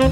Hi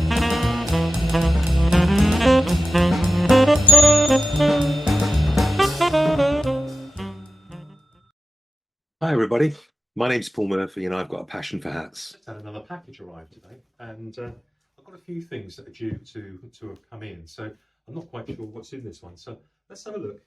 everybody, my name's Paul Murphy and I've got a passion for hats. Had another package arrive today, and I've got a few things that are due to have come in, so I'm not quite sure what's in this one. So let's have a look,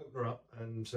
open her up and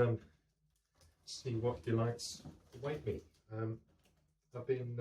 see what delights await me. I've been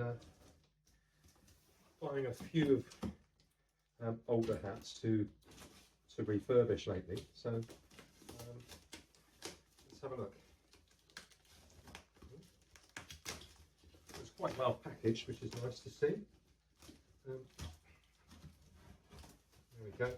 buying a few older hats to refurbish lately, so let's have a look. Quite well packaged, which is nice to see. There we go.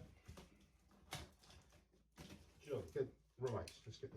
Jolly good. Right, let's get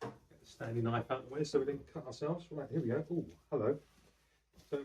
the standing knife out of the way so we didn't cut ourselves. Right, here we go. Oh, hello. So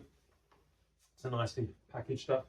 it's a nicely packaged up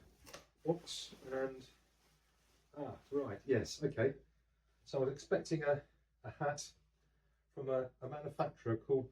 box, and right, yes, okay. So I was expecting a hat from a manufacturer called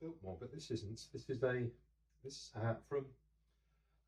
Biltmore, but this isn't. This is a hat from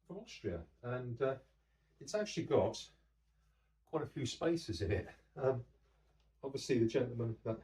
Austria, and it's actually got quite a few spaces in it. Obviously, the gentleman that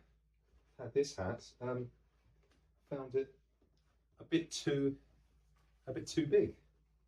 had this hat found it a bit too big.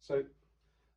So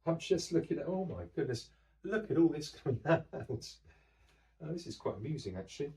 I'm just looking at. Oh my goodness! Look at all this coming out. This is quite amusing, actually.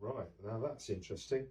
Right, now that's interesting.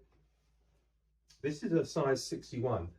This is a size 61,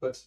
but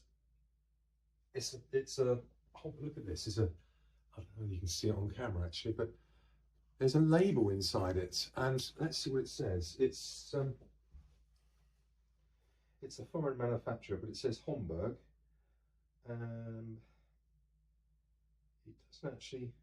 it's a oh, look at this. I don't know if you can see it on camera actually, but there's a label inside it, and let's see what it says. It's a foreign manufacturer, but it says Homburg. It doesn't actually.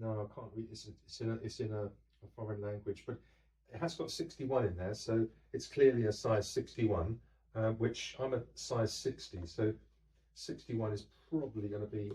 No, I can't read. It's in a foreign language, but it has got 61 in there, so it's clearly a size 61, which I'm a size 60, so 61 is probably going to be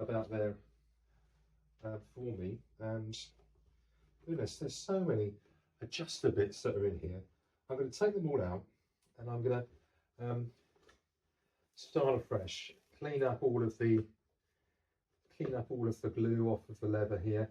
about there for me. And goodness, there's so many adjuster bits that are in here. I'm going to take them all out, and I'm going to start afresh, clean up all of the glue off of the leather here,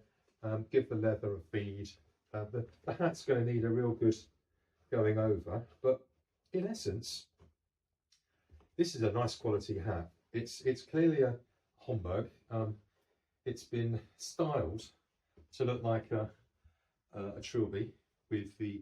give the leather a feed. The hat's going to need a real good going over, but in essence, this is a nice quality hat. It's clearly a Homburg. It's been styled to look like a trilby with the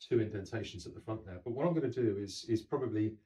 two indentations at the front there. But what I'm going to do is probably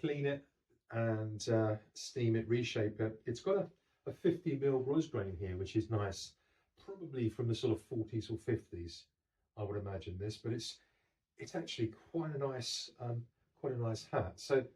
clean it and steam it, reshape it. It's got a 50mm grosgrain here, which is nice. Probably from the sort of 40s or 50s, I would imagine this, but it's actually quite a nice hat. So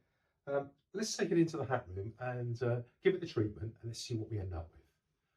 let's take it into the hat room and give it the treatment, and let's see what we end up with.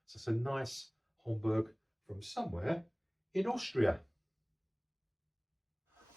So it's a nice Homburg from somewhere in Austria.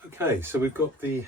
Okay, so we've got the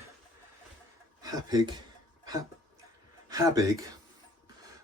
Habig.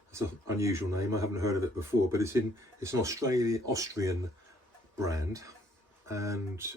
It's an unusual name. I haven't heard of it before, but it's an Austrian brand, and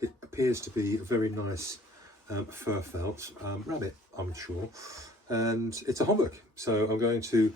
it appears to be a very nice fur felt rabbit, I'm sure, and it's a Homburg. So I'm going to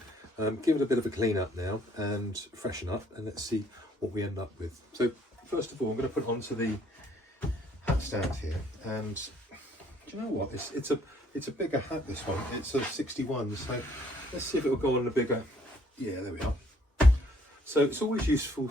give it a bit of a clean up now and freshen up, and let's see what we end up with. So first of all, I'm going to put it onto the hat stand here, and do you know what? It's a bigger hat, this one. It's a 61, so let's see if it will go on a bigger. Yeah, there we are. So it's always useful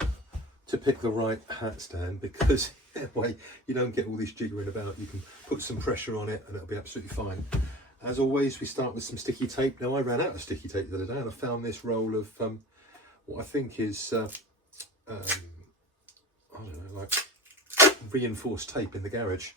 to pick the right hat stand, because that way you don't get all this jiggering about. You can put some pressure on it and it'll be absolutely fine. As always, we start with some sticky tape. Now, I ran out of sticky tape the other day, and I found this roll of what I think is I don't know, like reinforced tape in the garage.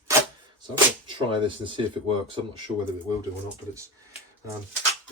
So I'm going to try this and see if it works. I'm not sure whether it will do or not, but it's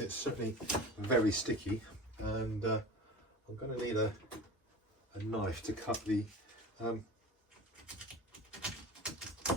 certainly very sticky, and I'm going to need a knife to cut the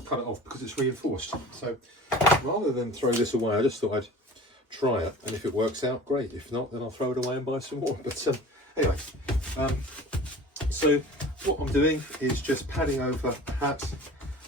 cut it off, because it's reinforced. So rather than throw this away, I just thought I'd try it, and if it works out, great. If not, then I'll throw it away and buy some more. But anyway, so what I'm doing is just padding over the hat,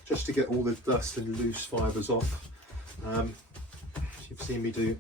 just to get all the dust and loose fibres off. You've seen me do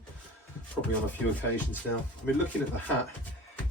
probably on a few occasions now. I mean, looking at the hat,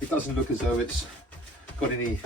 it doesn't look as though it's got any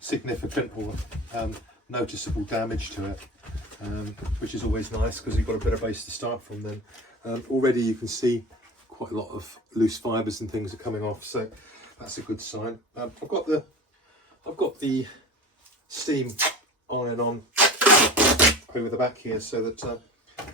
significant or noticeable damage to it, which is always nice because you've got a better base to start from then. Already you can see quite a lot of loose fibres and things are coming off, so that's a good sign. I've got the steam iron on over the back here so that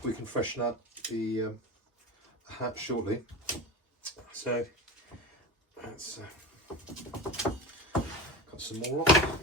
we can freshen up the hat shortly. So that's got some more on.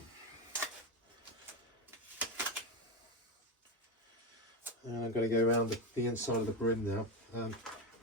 And I'm going to go around the inside of the brim now,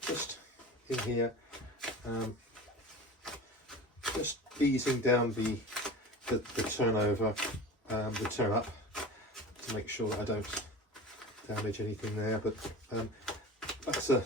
just in here, just easing down the turnover, the turn up, to make sure that I don't damage anything there. But that's an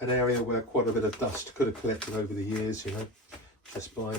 area where quite a bit of dust could have collected over the years, you know, just by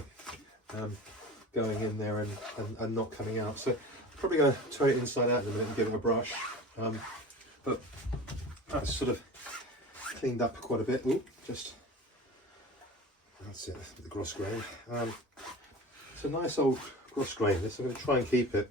going in there and not coming out. So I'm probably going to turn it inside out in a minute and give it a brush. But that's sort of cleaned up quite a bit. Ooh, just that's it, the gross grain. It's a nice old gross grain. This, I'm going to try and keep it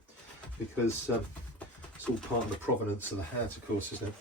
because it's all part of the provenance of the hat, of course, isn't it?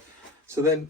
So then,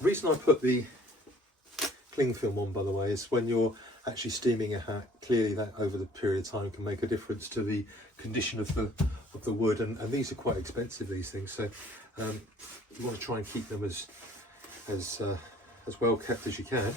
reason I put the cling film on, by the way, is when you're actually steaming a hat, clearly that over the period of time can make a difference to the condition of the wood, and these are quite expensive, these things, so you want to try and keep them as well kept as you can.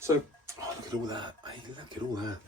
So look at all that, hey, look at all that.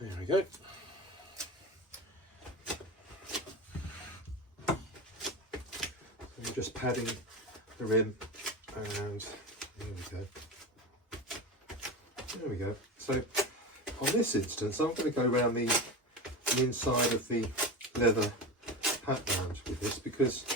There we go. I'm just padding the rim, and there we go. There we go. So on this instance, I'm going to go around the inside of the leather hat band with this because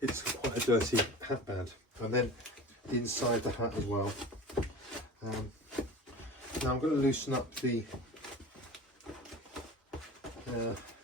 it's quite a dirty hat band, and then inside the hat as well. Now I'm going to loosen up the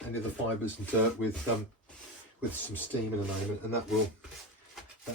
any of the fibres and dirt with some steam in a moment, and that will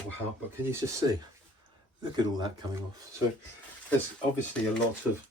help. But can you just see? Look at all that coming off. So there's obviously a lot of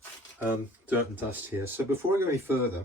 dirt and dust here. So before I go any further,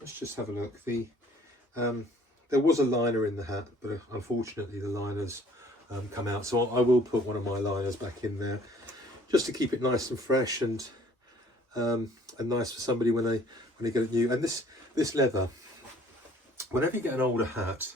let's just have a look. There was a liner in the hat, but unfortunately the liner's come out. So I will put one of my liners back in there, just to keep it nice and fresh and nice for somebody when they get it new. And this leather, whenever you get an older hat,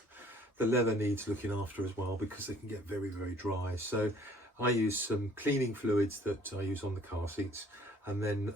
the leather needs looking after as well because they can get very, very dry. So I use some cleaning fluids that I use on the car seats, and then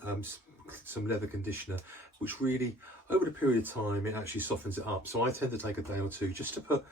some leather conditioner, which really, over the period of time, it actually softens it up. So I tend to take a day or two just to put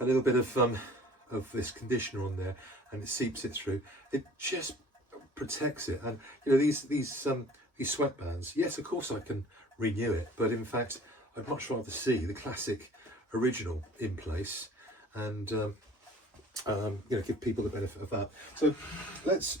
a little bit of this conditioner on there, and it seeps it through. It just protects it. And you know, these sweatbands, yes, of course I can renew it, but in fact I'd much rather see the classic original in place, and you know, give people the benefit of that. So let's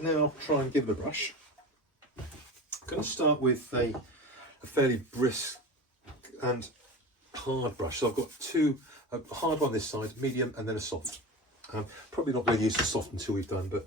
now try and give it a brush. I'm going to start with a fairly brisk and hard brush. So I've got two, a hard one this side, medium, and then a soft. Probably not going to use the soft until we've done, but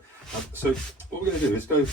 so what we're going to do is go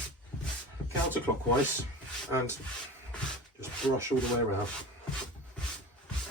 counterclockwise and just brush all the way around.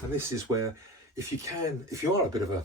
And this is where, if you are a bit of a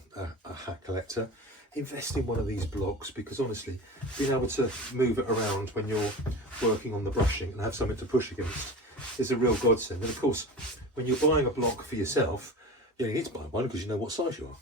hat collector, invest in one of these blocks, because honestly, being able to move it around when you're working on the brushing and have something to push against is a real godsend. And of course, when you're buying a block for yourself, you need to buy one because you know what size you are.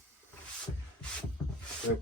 So,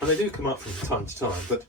and they do come up from time to time, but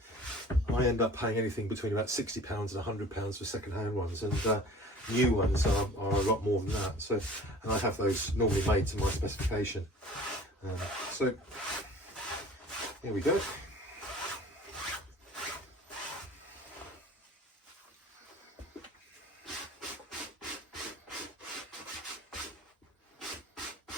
I end up paying anything between about £60 and £100 for second-hand ones, and new ones are a lot more than that. So, and I have those normally made to my specification. So here we go.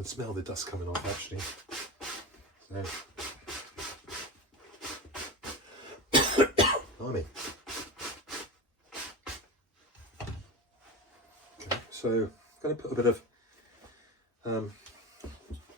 can smell the dust coming off actually. So, blimey. Okay, so I'm going to put a bit of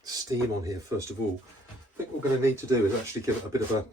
steam on here first of all. I think what we're going to need to do is actually give it a bit of a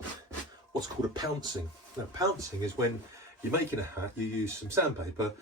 what's called a pouncing. Now, pouncing is when you're making a hat, you use some sandpaper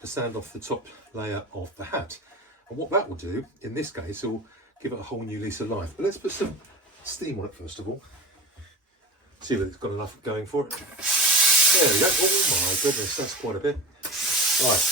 to sand off the top layer of the hat. And what that will do, in this case, will give it a whole new lease of life. But let's put some steam on it first of all. See whether it's got enough going for it. There we go. Oh my goodness, that's quite a bit. Right.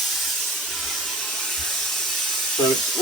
So it's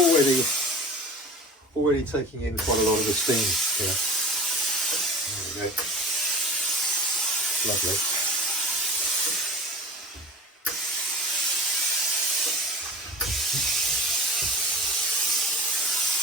already taking in quite a lot of the steam here. There we go. Lovely.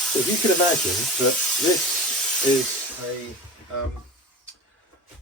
So if you can imagine that this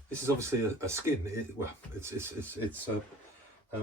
is obviously a skin. It's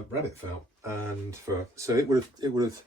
rabbit felt and fur. So it would have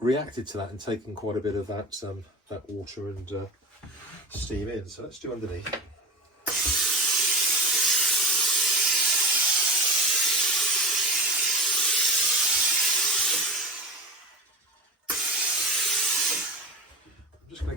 reacted to that and taken quite a bit of that that water and steam in. So let's do underneath.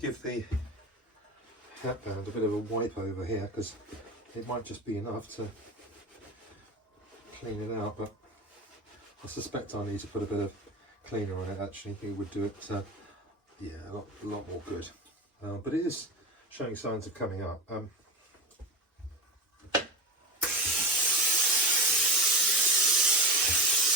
Give the hat band a bit of a wipe over here because it might just be enough to clean it out, but I suspect I need to put a bit of cleaner on it actually. It would do it yeah, a lot more good, but it is showing signs of coming up. There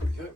we go.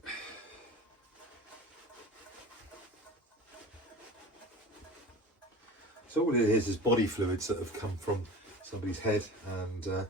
So all it is body fluids that have come from somebody's head and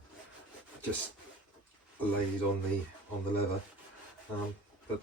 just laid on the leather. But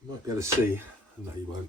you might be able to see. No, you won't.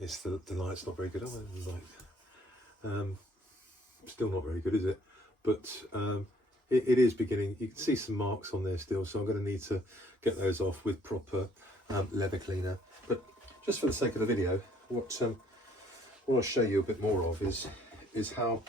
It's the light's not very good. Still not very good, is it? But it is beginning. You can see some marks on there still, so I'm going to need to get those off with proper leather cleaner. But just for the sake of the video, what I'll show you a bit more of is how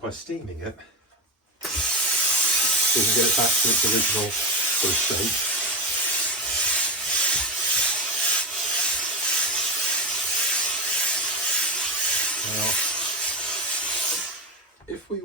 by steaming it we can get it back to its original sort of shape. Now, if we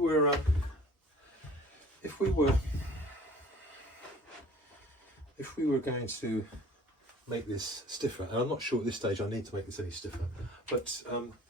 were going to make this stiffer, and I'm not sure at this stage I need to make this any stiffer, but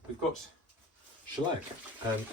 we've got shellac, and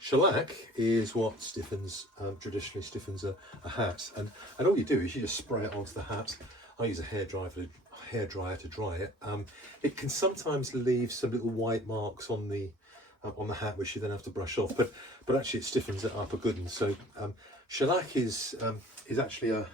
shellac is what stiffens, traditionally stiffens a hat, and all you do is you just spray it onto the hat. I use a hairdryer to dry it. It can sometimes leave some little white marks on the hat, which you then have to brush off, but actually it stiffens it up a good one. So shellac is actually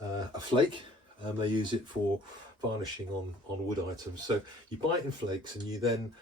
a flake. They use it for varnishing on wood items. So you buy it in flakes and you then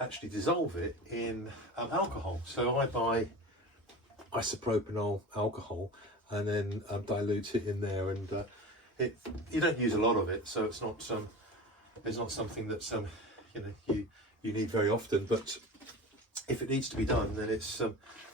actually dissolve it in alcohol. So I buy isopropyl alcohol and then dilute it in there, and you don't use a lot of it, so it's not something that you need very often. But if it needs to be done, then it's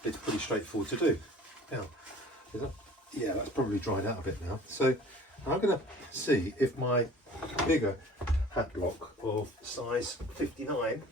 pretty straightforward to do. Now, yeah, that's probably dried out a bit now. So I'm going to see if my bigger hat block of size 59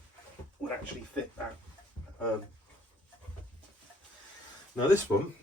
would actually fit that. Now this one,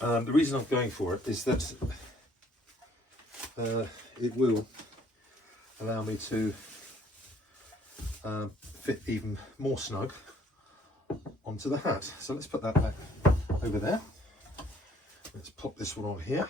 the reason I'm going for it is that it will allow me to fit even more snug onto the hat. So let's put that back over there. Let's pop this one on here.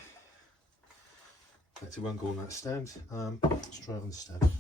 It won't go on that stand. Let's try it on the stand.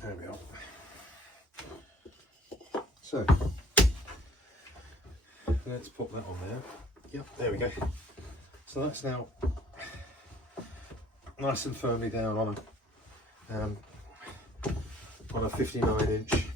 There we are. So let's pop that on there. Yep, there we go. So that's now nice and firmly down on a 59-inch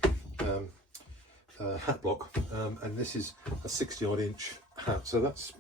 hat block, and this is a 60-odd inch hat, so that's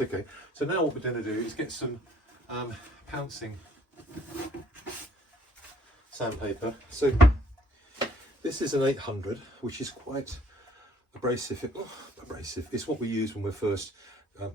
okay. So now what we're going to do is get some pouncing sandpaper. So this is an 800, which is quite abrasive. Abrasive. It's what we use when we're first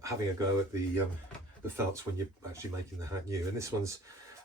having a go at the felts when you're actually making the hat new. And this one's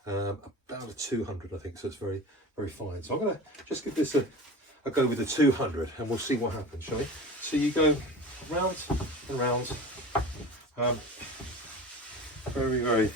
about a 200, I think. So it's very, very fine. So I'm going to just give this a go with a 200, and we'll see what happens, shall we? So you go round and round, very, very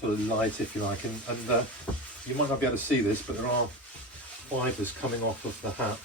sort of light, if you like, and you might not be able to see this, but there are fibres coming off of the hat,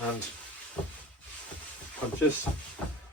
and I'm just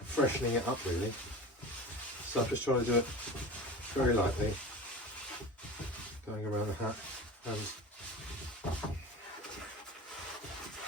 freshening it up really. So I'm just trying to do it very lightly, going around the hat and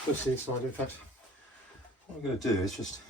just inside. In fact, what I'm going to do is just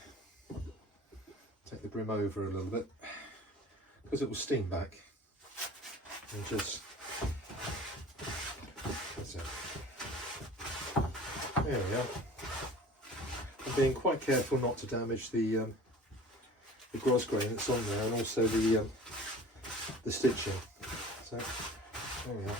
take the brim over a little bit, because it will steam back, and just, that's it. There we are. I'm being quite careful not to damage the gros grain that's on there, and also the stitching. So there we are.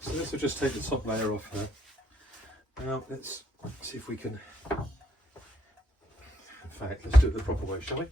So this will just take the top layer off there. Now let's see if we can, in fact, let's do it the proper way, shall we?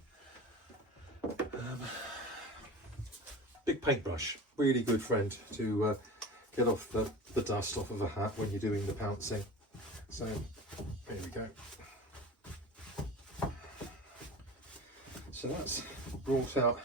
Big paintbrush, really good friend to get off the dust off of a hat when you're doing the pouncing. So there we go. So that's brought out,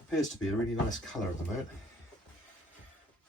appears to be a really nice colour at the moment.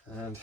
And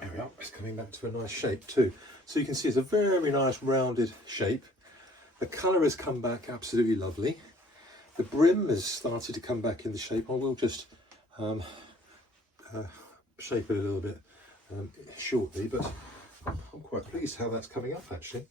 there we are, it's coming back to a nice shape too. So you can see it's a very nice rounded shape. The colour has come back absolutely lovely. The brim has started to come back in the shape. I will just shape it a little bit shortly, but I'm quite pleased how that's coming up actually.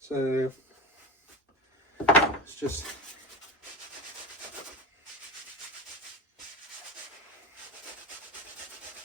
So it's just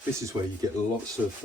this is where you get lots of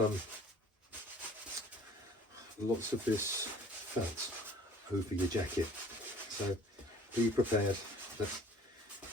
this felt over your jacket. So be prepared that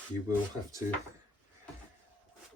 you will have to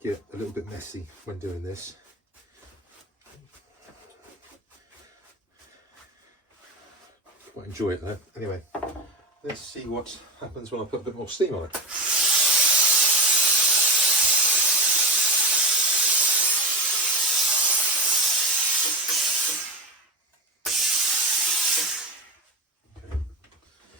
get a little bit messy when doing this. Quite enjoy it though. Anyway, let's see what happens when I put a bit more steam on it.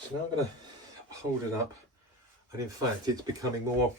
So now I'm going to hold it up, and in fact it's becoming more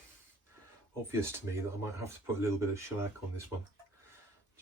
obvious to me that I might have to put a little bit of shellac on this one,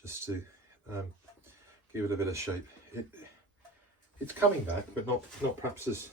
just to give it a bit of shape. It's coming back, but not perhaps as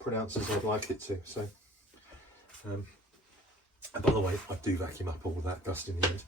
pronounced as I'd like it to. So, and by the way, I do vacuum up all that dust in the end.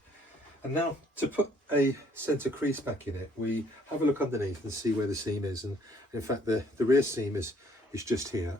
And now to put a centre crease back in it, we have a look underneath and see where the seam is. And in fact, the rear seam is just here.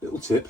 Little tip,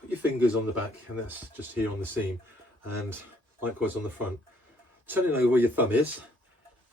put your fingers on the back, and that's just here on the seam, and likewise on the front. Turn it over where your thumb is,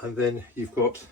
and then you've got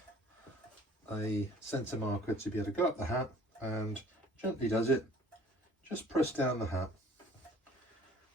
a centre marker to be able to go up the hat, and gently does it, just press down the hat,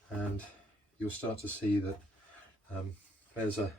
and you'll start to see that there's a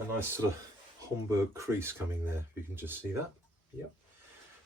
nice sort of Homburg crease coming there. You can just see that. Yep.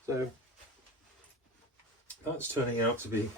So that's turning out to be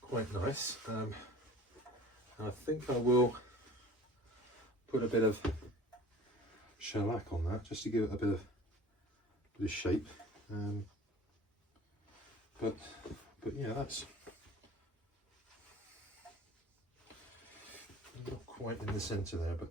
quite nice. I think I will put a bit of shellac on that just to give it a bit of shape. But yeah, that's not quite in the centre there, but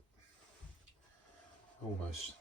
almost.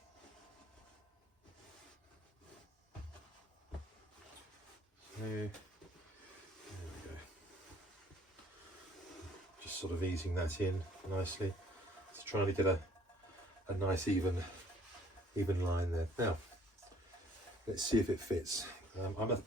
So, there we go. Just sort of easing that in nicely. Just trying to get a nice even line there. Now, let's see if it fits. I'm a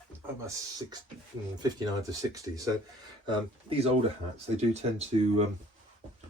59 to 60, so these older hats, they do tend to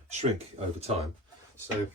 shrink over time. So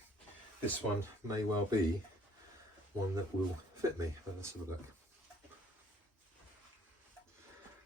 this one may well be one that will fit me. Let's have a look.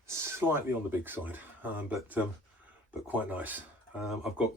Slightly on the big side, but quite nice. I've got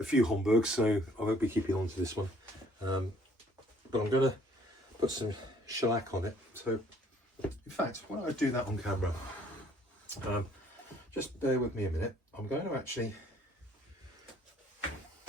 a few Homburgs, so I won't be keeping on to this one. But I'm going to put some shellac on it. So, in fact, why don't I do that on camera? Just bear with me a minute. I'm going to actually,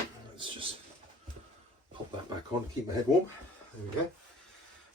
let's just pop that back on to keep my head warm. There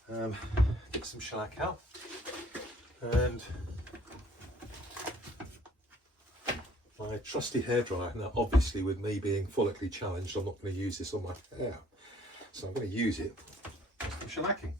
we go. Get some shellac out. And my trusty hairdryer. Now, obviously, with me being follically challenged, I'm not going to use this on my hair. So I'm going to use it for shellacking.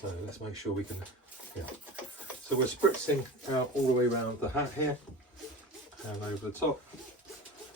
So let's make sure we can, yeah. So we're spritzing out all the way around the hat here, and over the top,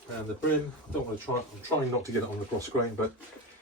and the brim. Don't want to try, I'm trying not to get it on the cross grain, but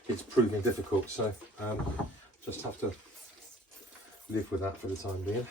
it's proving difficult. So just have to live with that for the time being.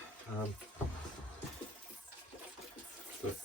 But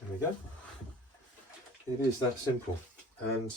there we go. It is that simple. And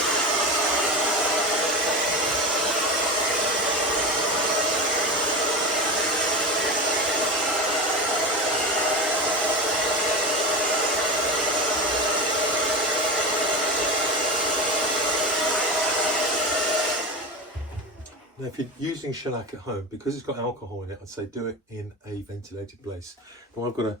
now, if you're using shellac at home, because it's got alcohol in it, I'd say do it in a ventilated place. Now I've got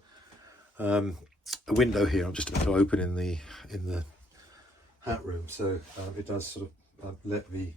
a window here. I'm just about to open in the hat room, so it does sort of let the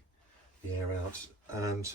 air out. And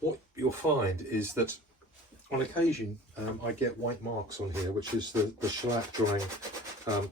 what you'll find is that on occasion I get white marks on here, which is the shellac drying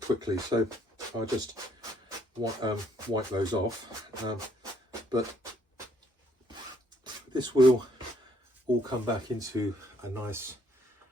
quickly. So I just wipe those off, but this will all come back into a nice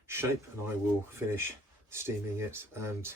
shape, and I will finish steaming it and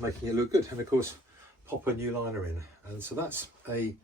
making it look good. And of course, pop a new liner in. And so that's a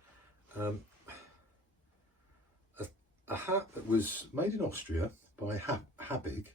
hat that was made in Austria by Habig,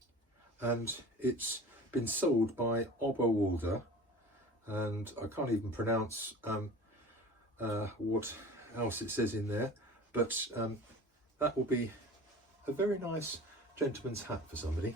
and it's been sold by Oberwalder, and I can't even pronounce what else it says in there, but that will be a very nice gentleman's hat for somebody.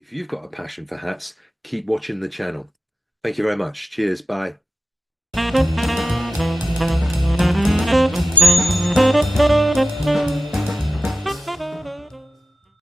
If you've got a passion for hats, keep watching the channel. Thank you very much. Cheers. Bye.